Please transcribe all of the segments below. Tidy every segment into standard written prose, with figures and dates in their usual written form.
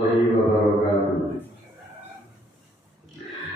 Wabarakatuh.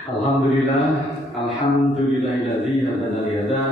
Alhamdulillahilladzi hadana lihada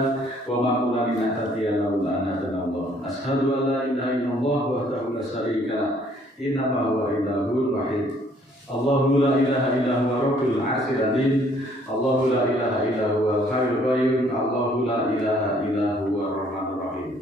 wa ma kunna linahtadiya laula an hadana Allah. Asyhadu an la ilaha illallah wahdahu la syarika lah. Innama huwa ilahul wahid. Allahu la ilaha illa huwa rabbul arsyil azim. Allahu la ilaha illa huwa al-hayyul qayyum. Allahu la ilaha illa huwa ar-rahmanur rahim.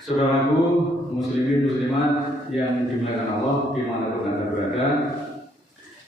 Saudaraku muslimin muslimat yang dimuliakan Allah dimanapun Anda berada,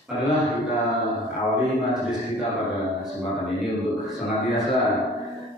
marilah kita awali majelis kita pada kesempatan ini untuk senantiasa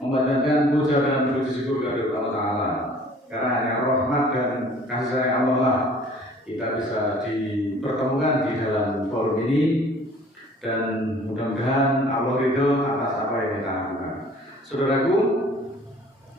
memanjatkan puja dan puji syukur kepada Allah Ta'ala, karena hanya rahmat dan kasih sayang Allah lah kita bisa dipertemukan di dalam forum ini, dan mudah-mudahan Allah ridho atas apa yang kita lakukan. Saudaraku,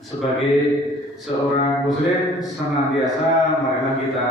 sebagai seorang muslim senantiasa marilah kita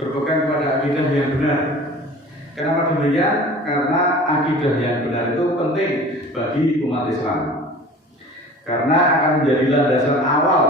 berpegang pada akidah yang benar. Kenapa demikian? Karena akidah yang benar itu penting bagi umat Islam, karena akan menjadi landasan awal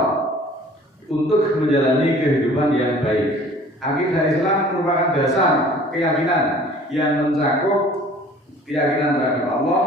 untuk menjalani kehidupan yang baik. Akidah Islam merupakan dasar keyakinan yang mencakup keyakinan terhadap Allah,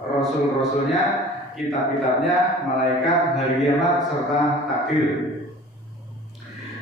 Rasul-Rasulnya, kitab-kitabnya, malaikat, hari kiamat, serta takdir.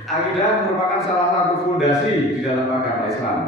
Akidah merupakan salah satu fondasi di dalam agama Islam.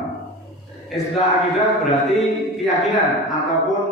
Istilah akidah berarti keyakinan ataupun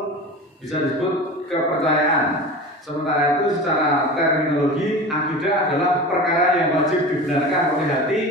bisa disebut kepercayaan. Sementara itu secara terminologi, akidah adalah perkara yang wajib dibenarkan oleh hati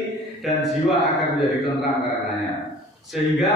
dan jiwa agar menjadi tentram karenanya, sehingga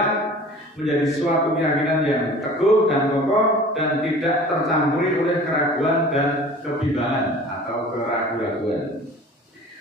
menjadi suatu keyakinan yang teguh dan kokoh dan tidak tercampuri oleh keraguan dan kebimbangan atau keraguan-raguan.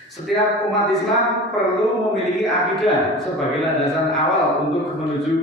Setiap umat Islam perlu memiliki akidah sebagai landasan awal untuk menuju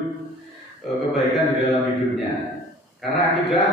kebaikan di dalam hidupnya. Karena akidah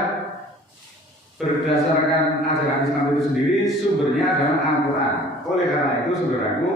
berdasarkan ajaran Islam itu sendiri sumbernya adalah Al-Quran. Oleh karena itu, saudaraku,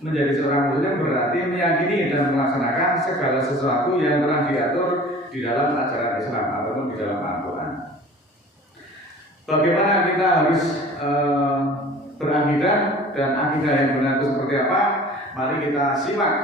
menjadi seorang muslim berarti meyakini dan melaksanakan segala sesuatu yang telah diatur di dalam ajaran Islam ataupun di dalam Al-Quran. Bagaimana kita harus berakidah dan akidah yang benar itu seperti apa? Mari kita simak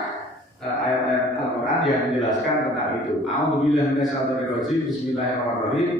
ayat-ayat Al-Quran yang menjelaskan tentang itu. A'udzubillahi minasyaitonirrajim. Bismillahirrahmanirrahim.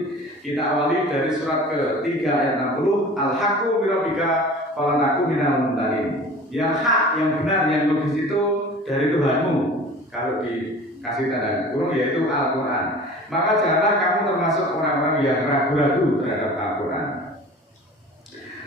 Kita awali dari surat ke-3 ayat 60. Al-haqqu mirabbika fala taku minal mumtarin. Yang hak, yang benar, yang logis itu dari Tuhanmu. Kalau dikasih tanda kurung yaitu Al-Quran. Maka janganlah kamu termasuk orang-orang yang ragu-ragu terhadap Al-Quran.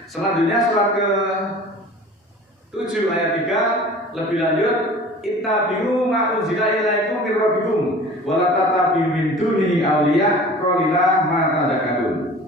Selanjutnya surat ke-7 ayat 3 lebih lanjut, ittabi'u ma unzila ilaikum min rabbikum wa la tattabi'u min dunihi awliya qalilan ma tadhakkarun.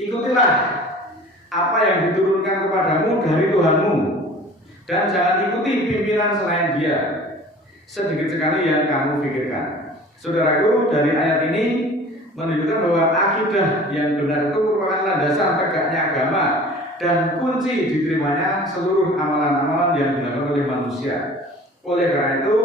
Ikutilah apa yang diturunkan kepadamu dari Tuhanmu dan jangan ikuti pimpinan selain Dia. Sedikit sekali yang kamu pikirkan. Saudaraku, dari ayat ini menunjukkan bahwa akidah yang benar itu merupakan landasan tegaknya agama dan kunci diterimanya seluruh amalan-amalan yang dilakukan oleh manusia. Oleh karena itu,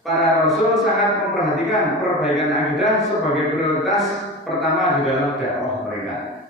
para rasul sangat memperhatikan perbaikan akidah sebagai prioritas pertama di dalam dakwah mereka.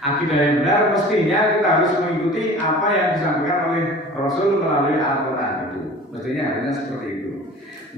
Akidah yang benar mestinya kita harus mengikuti apa yang disampaikan oleh Rasul melalui Al-Quran itu. Mestinya harusnya seperti itu.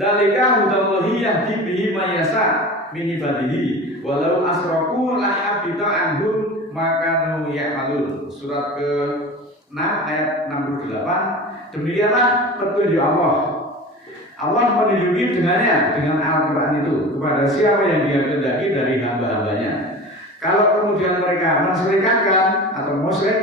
Dalika hudallahi yahdi bihi may yasha min ibadihi walau asraku lahabita anhum makanu ya'malun. Surat ke-6 ayat 68. Demikianlah petunjuk Allah. Allah menunjuki dengannya, dengan Al-Quran itu, kepada siapa yang Dia kehendaki dari hamba-hambanya. Kalau kemudian mereka mensyirikkan atau musyrik,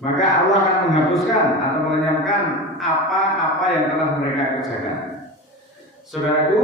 maka Allah akan menghapuskan atau melenyapkan apa-apa yang telah mereka kerjakan. Saudaraku,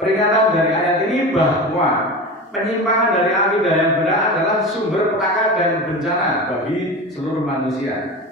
peringatan dari ayat ini bahwa penyimpangan dari akidah yang benar adalah sumber petaka dan bencana bagi seluruh manusia.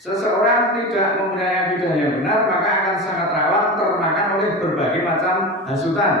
Seseorang tidak mempunyai akidah yang benar, maka akan sangat rawan termakan oleh berbagai macam hasutan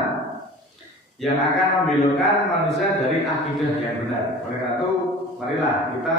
yang akan membelokkan manusia dari akidah yang benar. Oleh karena itu, marilah kita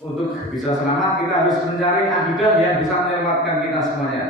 untuk bisa selamat, kita harus mencari akidah yang bisa menyelamatkan kita semuanya.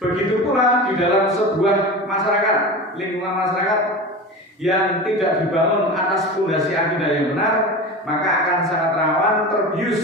Begitu pula di dalam sebuah masyarakat, lingkungan masyarakat yang tidak dibangun atas fondasi akidah yang benar, maka akan sangat rawan terbius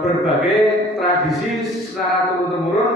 berbagai tradisi secara turun-temurun,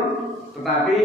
tetapi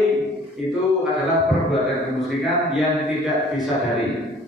itu adalah perbuatan kemusyrikan yang tidak disadari.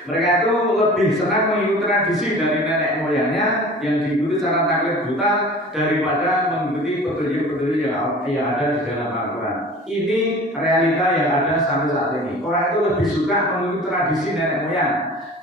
Mereka itu lebih senang mengikuti tradisi dari nenek moyangnya yang diikuti secara taklid buta daripada mengikuti petunjuk-petunjuk yang ada di dalam Al-Quran. Ini realita yang ada sampai saat ini. Orang itu lebih suka mengikuti tradisi nenek moyang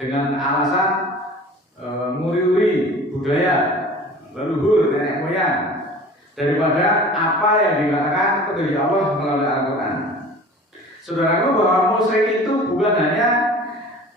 dengan alasan nguri-uri budaya leluhur nenek moyang daripada apa yang dikatakan petunjuk Allah melalui Al-Quran. Saudaraku, bahwa musyrik itu bukan hanya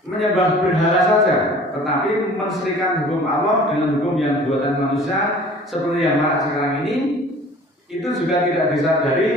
menyembah berhala saja, tetapi menserikatkan hukum Allah dengan hukum yang buatan manusia seperti yang marak sekarang ini, itu juga tidak disadari,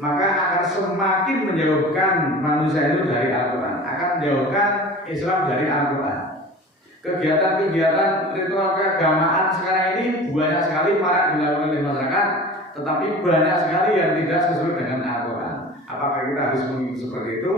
maka akan semakin menjauhkan manusia itu dari Al-Quran, akan menjauhkan Islam dari Al-Quran. Kegiatan-kegiatan ritual keagamaan sekarang ini banyak sekali marak dilakukan oleh masyarakat, tetapi banyak sekali yang tidak sesuai dengan Al-Quran. Apakah kita harus mengikuti seperti itu?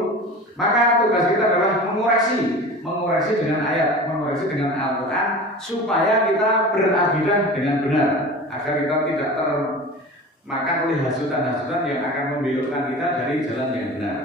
Maka tugas kita adalah mengoreksi dengan ayat, mengoreksi dengan Al-Quran, supaya kita berakidah dengan benar, agar kita tidak termakan oleh hasutan-hasutan yang akan membelokkan kita dari jalan yang benar.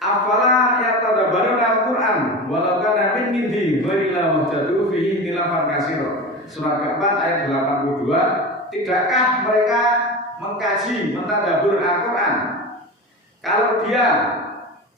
Afala yatadabbaruna al-Qur'an walau kana min indi ghairi la wajadu fihi khilafan katsira. Surat keempat ayat 82. Tidakkah mereka mengkaji, mentadabbur Al-Qur'an? Kalau dia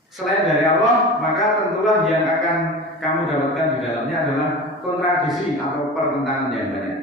selain dari Allah, maka tentulah yang akan kamu dapatkan di dalamnya adalah kontradiksi atau pertentangan yang banyak.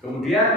Kemudian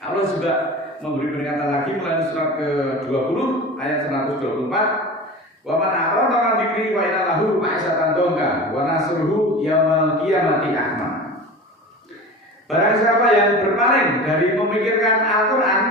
Allah juga memberi peringatan lagi melalui surat ke-20 ayat 124. Wa man a'rada 'an dzikri wa inna lahu ma'isatan dongka wa nasruhu yaumil qiyamati a'ma. Barang siapa yang berpaling dari memikirkan Al-Quran,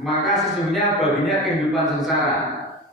maka sesungguhnya baginya kehidupan sengsara,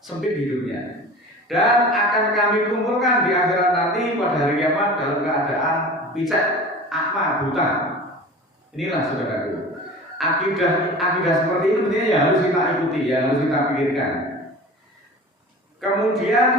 sempit hidupnya, dan akan kami kumpulkan di akhirat nanti pada hari kiamat dalam keadaan picek, akma, buta. Inilah saudaraku, akidah seperti ini mestinya yang harus kita ikuti, yang harus kita pikirkan. Kemudian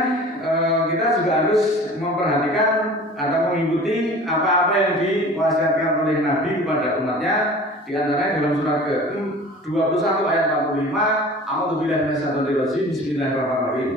kita juga harus memperhatikan atau mengikuti apa-apa yang diwasiatkan oleh Nabi kepada umatnya, di antaranya dalam surat ke-21 ayat 45, A'udzubillahi minasyaitonir rajim, bismillahirrahmanirrahim.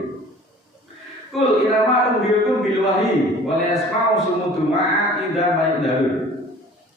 Qul innama unzirukum bil wahyi wa la yasma'u summu du'a idza ma'idahun.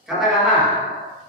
Katakanlah,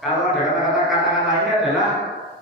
kalau ada kata-kata ini adalah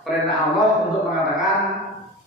perintah Allah untuk mengatakan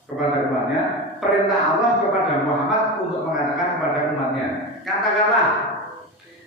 kepada umatnya, perintah Allah kepada Muhammad untuk mengatakan kepada umatnya, katakanlah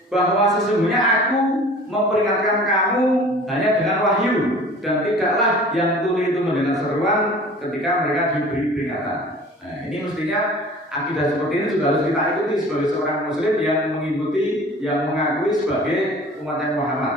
bahwa sesungguhnya aku memperingatkan kamu hanya dengan wahyu, dan tidaklah yang tuli itu mendengar seruan ketika mereka diberi peringatan. Nah, ini mestinya akidah seperti ini juga harus kita ikuti sebagai seorang muslim yang mengikuti, yang mengakui sebagai umatnya Muhammad.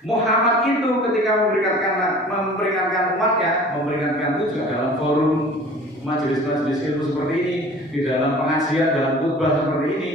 Muhammad itu ketika memperingatkan umatnya, memperingatkan itu juga dalam forum majelis-majelis ilmu seperti ini, di dalam pengajian, dalam khutbah seperti ini.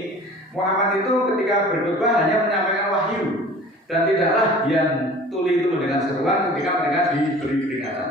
Muhammad itu ketika berkhutbah hanya menyampaikan wahyu, dan tidaklah yang tuli itu mendengar seruan ketika mereka diberi peringatan.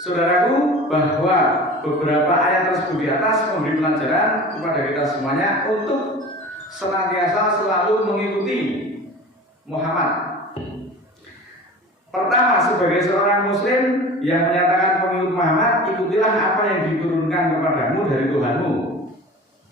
Saudaraku, bahwa beberapa ayat tersebut di atas memberi pelajaran kepada kita semuanya untuk senantiasa selalu mengikuti Muhammad. Pertama, sebagai seorang muslim yang menyatakan pengikut Muhammad, ikutilah apa yang diturunkan kepadamu dari Tuhanmu,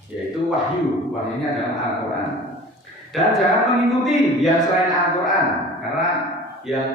yaitu wahyu. Wahyunya dalam Al-Quran. Dan jangan mengikuti yang selain Al-Quran, karena yang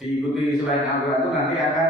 diikuti selain Al-Quran itu nanti akan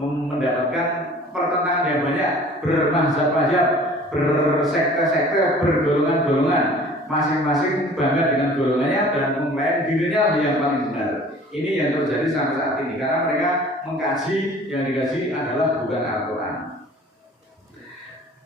mendapatkan pertentangan yang banyak, bermazhab-mazhab, bersekte-sekte, bergolongan-golongan, masing-masing bangga dengan golongannya dan mengklaim dirinya yang paling benar. Ini yang terjadi sampai saat ini, karena mereka mengkaji, yang dikaji adalah bukan Al-Quran.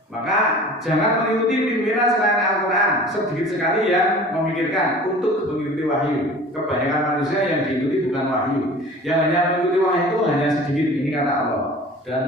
Maka jangan mengikuti pimpinan selain Al-Quran. Sedikit sekali yang memikirkan untuk mengikuti wahyu. Kebanyakan manusia yang diikuti bukan wahyu. Yang hanya mengikuti wahyu itu hanya sedikit, ini kata Allah. Dan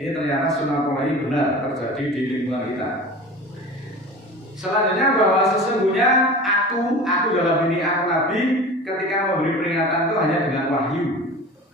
ini ternyata sunatullah ini benar terjadi di lingkungan kita. Selanjutnya, bahwa sesungguhnya aku dalam ini aku Nabi, ketika memberi peringatan itu hanya dengan wahyu.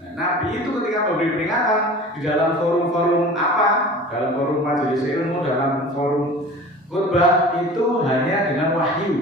Nah, Nabi itu ketika memberi peringatan di dalam forum-forum apa? Dalam forum majelis ilmu, dalam forum khutbah, itu hanya dengan wahyu.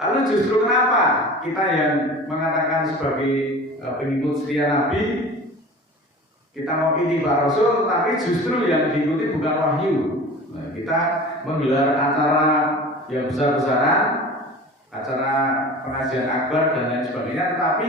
Lalu justru kenapa kita yang mengatakan sebagai pengikut setia Nabi, kita mau ittiba Rasul, tapi justru yang diikuti bukan wahyu. Nah, kita menggelar acara yang besar-besaran, acara pengajian akbar dan lain sebagainya, tetapi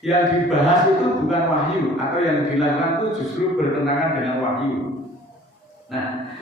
yang dibahas itu bukan wahyu, atau yang dilakukan itu justru bertentangan dengan wahyu. Nah,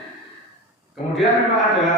kemudian memang ada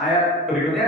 ayat berikutnya,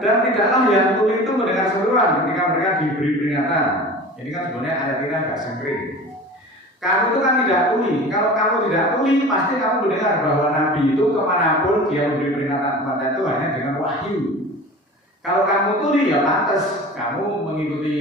dan tidaklah yang tuli itu mendengar seruan ketika mereka diberi peringatan. Ini kan sebenarnya ayat ini agak sengkring. Kamu itu kan tidak tuli. Kalau kamu tidak tuli, pasti kamu mendengar bahwa Nabi itu kemanapun dia memberi peringatan kepada itu hanya dengan wahyu. Kalau kamu tuli, ya pantas kamu mengikuti,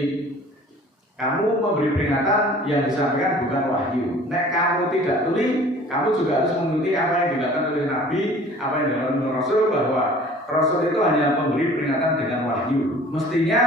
kamu memberi peringatan yang disampaikan bukan wahyu. Nek kamu tidak tuli, kamu juga harus mengikuti apa yang dilakukan oleh Nabi, apa yang dilakukan oleh Rasul, bahwa Rasul itu hanya memberi peringatan dengan wahyu. Mestinya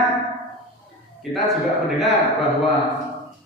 kita juga mendengar bahwa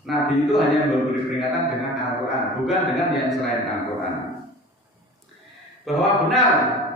Nabi itu hanya memberi peringatan dengan Al-Quran, bukan dengan yang selain Al-Quran. Bahwa benar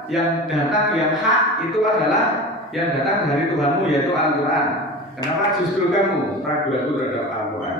yang datang, yang hak itu adalah yang datang dari Tuhanmu, yaitu Al-Quran. Kenapa justru kamu ragu-ragu terhadap Al-Quran?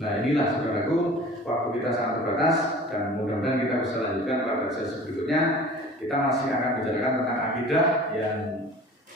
Nah, inilah saudaraku, waktu kita sangat terbatas, dan mudah-mudahan kita bisa lanjutkan pada sesi berikutnya. Kita masih akan bicarakan tentang akidah yang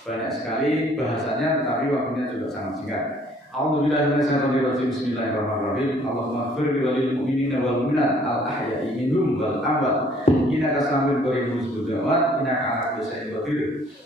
banyak sekali bahasanya, tetapi waktunya juga sangat singkat. A'udzubillahi minasyaitonirrajim. Bismillahirrahmanirrahim. Allahumma ighfir lil mu'minina wal mu'minat al-ahya'i minhum wal amwat innaka samiul qaribun mujibud da'wat innaka 'ala kulli syai'in qadir.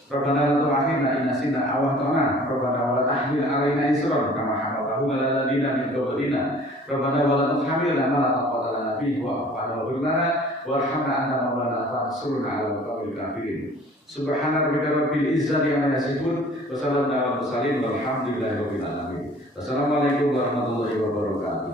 Rabbana la tu'akhidna in nasina aw akhtana. Rabbana wa la tahmil 'alaina isran kama hamaltahu 'alal ladzina min qablina. Rabbana wa la tuhammilna ma la taqata lana bihi wa'fu 'anna waghfir lana warhamna anta maulana fansurna 'alal qawmil kafirin. Subhana rabbika rabbil izzati amma yasifun wa salamun 'alal mursalin walhamdulillahi rabbil alamin. Wassalamualaikum warahmatullahi wabarakatuh.